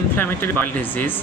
Inflammatory bowel disease,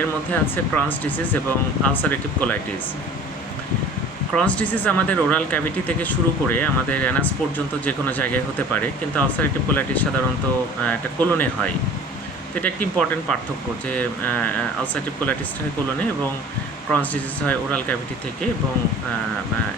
এর মধ্যে আছে ক্রনস ডিজিজ এবং আলসারেটিভ কোলাইটিস। ক্রনস ডিজিজ আমাদের ওরাল ক্যাভিটি থেকে শুরু করে আমাদের অ্যানাস পর্যন্ত যে কোনো জায়গায় হতে পারে, কিন্তু আলসারেটিভ কোলাইটিস সাধারণত একটা কোলনে হয়। তো এটা একটি ইম্পর্টেন্ট পার্থক্য যে আলসারেটিভ কোলাইটিসটা হয় কোলনে এবং ক্রনস ডিজিজ হয় ওরাল ক্যাভিটি থেকে এবং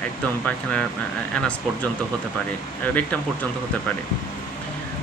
একদম পায়খানার অ্যানাস পর্যন্ত হতে পারে, রেকটাম পর্যন্ত হতে পারে।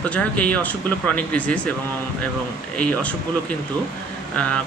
তো যাই হোক, এই অসুখগুলো ক্রনিক ডিজিজ এবং এই অসুখগুলো কিন্তু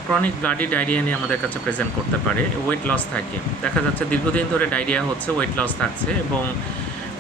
ক্রনিক ব্লাডি ডায়রিয়া নিয়ে আমাদের কাছে প্রেজেন্ট করতে পারে। ওয়েট লস থাকে, দেখা যাচ্ছে দীর্ঘদিন ধরে ডায়রিয়া হচ্ছে, ওয়েট লস থাকছে। এবং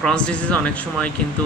ক্রনস ডিজিজ অনেক সময় কিন্তু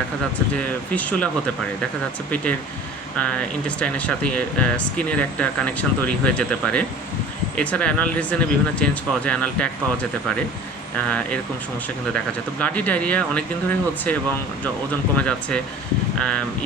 দেখা যাচ্ছে যে ফিস্চুলা হতে পারে, দেখা যাচ্ছে পেটের ইন্টেস্টাইনের সাথে স্কিনের একটা কানেকশন তৈরি হয়ে যেতে পারে। এছাড়া অ্যানাল রিজনে বিভিন্ন চেঞ্জ পাওয়া যায়, অ্যানাল ট্যাগ পাওয়া যেতে পারে, এরকম সমস্যা কিন্তু দেখা যায়। তো ব্লাডি ডায়রিয়া অনেক দিন ধরে হচ্ছে এবং ওজন কমে যাচ্ছে,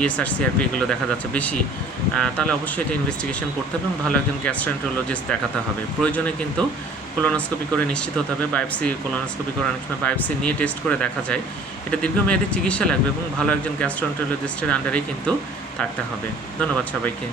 ইএসআর সিআরপি এগুলো দেখা যাচ্ছে বেশি, তাহলে অবশ্যই এটা ইনভেস্টিগেশন করতে হবে এবং ভালো একজন গ্যাস্ট্রোএন্টারোলজিস্ট দেখাতে হবে। প্রয়োজনে কিন্তু কোলোনোস্কোপি করে নিশ্চিত হতে হবে। বায়োপসি, কোলোনোস্কোপি করে অনেক সময় বায়োপসি নিয়ে টেস্ট করে দেখা যায়। এটা দীর্ঘমেয়াদী চিকিৎসা লাগবে এবং ভালো একজন গ্যাস্ট্রোএন্টারোলজিস্টের আন্ডারেই কিন্তু থাকতে হবে। ধন্যবাদ সবাইকে।